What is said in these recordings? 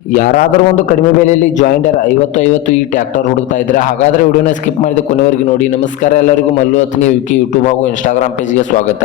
ಯಾರಾದರೂ ಒಂದು ಕಡಿಮೆ ಬೆಲೆಯಲ್ಲಿ ಜಾಯಿಂಡರ್ 50 ಈ ಟ್ರ್ಯಾಕ್ಟರ್ ಹುಡುಕ್ತಾ ಇದ್ರೆ ಹಾಗಾದ್ರೆ ವಿಡಿಯೋನ ಸ್ಕಿಪ್ ಮಾಡಿದ ಕೊನೆವರೆಗೂ ನೋಡಿ. ನಮಸ್ಕಾರ ಎಲ್ಲರಿಗೂ, ಮಲ್ಲು ಅತ್ನಿ ಯೂಟ್ಯೂಬ್ ಹಾಗೂ ಇನ್ಸ್ಟಾಗ್ರಾಮ್ ಪೇಜ್ಗೆ ಸ್ವಾಗತ.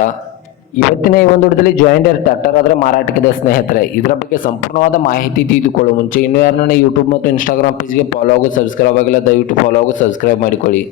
ಇವತ್ತಿನ ಈ ಒಂದು ವಿಡಿಯೋದಲ್ಲಿ ಜಾಯಿಂಡರ್ ಟ್ರ್ಯಾಕ್ಟರ್ ಆದರೆ ಮಾರಾಟಕ್ಕಿದೆ ಸ್ನೇಹಿತರೆ. ಇದರ ಬಗ್ಗೆ ಸಂಪೂರ್ಣವಾದ ಮಾಹಿತಿ ತಿಳಿದುಕೊಳ್ಳುವ ಮುಂಚೆ ಇನ್ನೂ ಯಾರನ್ನ ಯೂಟ್ಯೂಬ್ ಮತ್ತು ಇನ್ಸ್ಟಾಗ್ರಾಮ್ ಪೇಜ್ಗೆ ಫಾಲೋ ಆಗೋ ಸಬ್ಸ್ಕ್ರೈಬ್ ಆಗಿಲ್ಲ, ದಯವಿಟ್ಟು ಫಾಲೋ ಆಗೋ ಸಬ್ಸ್ಕ್ರೈಬ್ ಮಾಡಿಕೊಳ್ಳಿ.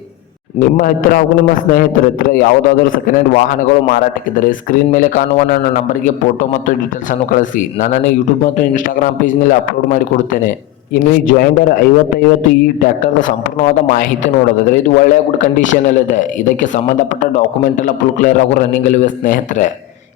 ನಿಮ್ಮ ಹತ್ತಿರ ಹಾಗೂ ನಿಮ್ಮ ಸ್ನೇಹಿತರ ಹತ್ತಿರ ಯಾವುದಾದರೂ ಸೆಕೆಂಡ್ ಹ್ಯಾಂಡ್ ವಾಹನಗಳು ಮಾರಾಟಕ್ಕಿದ್ದರೆ ಸ್ಕ್ರೀನ್ ಮೇಲೆ ಕಾಣುವ ನನ್ನ ನಂಬರ್ಗೆ ಫೋಟೋ ಮತ್ತು ಡೀಟೇಲ್ಸ್ ಅನ್ನು ಕಳಿಸಿ. ನನ್ನನ್ನು ಯೂಟ್ಯೂಬ್ ಮತ್ತು ಇನ್ಸ್ಟಾಗ್ರಾಮ್ ಪೇಜ್ನಲ್ಲಿ ಅಪ್ಲೋಡ್ ಮಾಡಿ ಕೊಡುತ್ತೇನೆ. ಇನ್ನು ಈ ಜಾಯಿಂಡರ್ 50 ಈ ಟ್ರ್ಯಾಕ್ಟರ್ದ ಸಂಪೂರ್ಣವಾದ ಮಾಹಿತಿ ನೋಡೋದಾದ್ರೆ ಇದು ಒಳ್ಳೆಯ ಗುಡ್ ಕಂಡೀಷನಲ್ಲಿದೆ. ಇದಕ್ಕೆ ಸಂಬಂಧಪಟ್ಟ ಡಾಕ್ಯುಮೆಂಟ್ ಎಲ್ಲ ಫುಲ್ ಕ್ಲಿಯರ್ ಹಾಗೂ ರನ್ನಿಂಗ್ ಅಲ್ಲಿವೆ ಸ್ನೇಹಿತರೆ.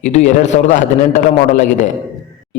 ಇದು 2018ರ ಮಾಡೆಲ್ ಆಗಿದೆ.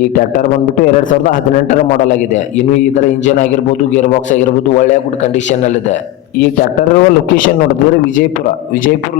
ಈ ಟ್ರ್ಯಾಕ್ಟರ್ ಬಂದ್ಬಿಟ್ಟು 2018ರ ಮಾಡೆಲ್ ಆಗಿದೆ. ಇನ್ನು ಇದರ ಇಂಜಿನ್ ಆಗಿರ್ಬೋದು, ಗೇರ್ ಬಾಕ್ಸ್ ಆಗಿರ್ಬೋದು ಒಳ್ಳೆಯ ಗುಡ್ ಕಂಡೀಷನ್ ಅಲ್ಲಿದೆ. ಈ ಟ್ರ್ಯಾಕ್ಟರ್ ಇರುವ ಲೊಕೇಶನ್ ನೋಡಿದ್ರೆ ವಿಜಯಪುರ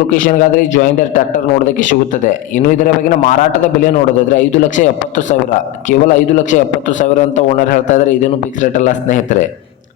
ಲೊಕೇಶನ್ಗಾದ್ರೆ ಈ ಜಾಯಿಂಡರ್ ಟ್ರ್ಯಾಕ್ಟರ್ ನೋಡೋದಕ್ಕೆ ಸಿಗುತ್ತದೆ. ಇನ್ನು ಇದರ ಬಗೆಗಿನ ಮಾರಾಟದ ಬೆಲೆ ನೋಡೋದಾದ್ರೆ 5,70,000, ಕೇವಲ 5,70,000 ಅಂತ ಓನರ್ ಹೇಳ್ತಾ ಇದ್ದಾರೆ. ಇದೇನು ಫಿಕ್ಸ್ ರೇಟ್ ಅಲ್ಲ ಸ್ನೇಹಿತರೆ.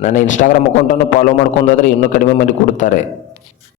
ನನ್ನ ಇನ್ಸ್ಟಾಗ್ರಾಮ್ ಅಕೌಂಟನ್ನು ಫಾಲೋ ಮಾಡ್ಕೊಂಡಾದ್ರೆ ಇನ್ನೂ ಕಡಿಮೆ ಮಾಡಿ ಕೊಡುತ್ತಾರೆ.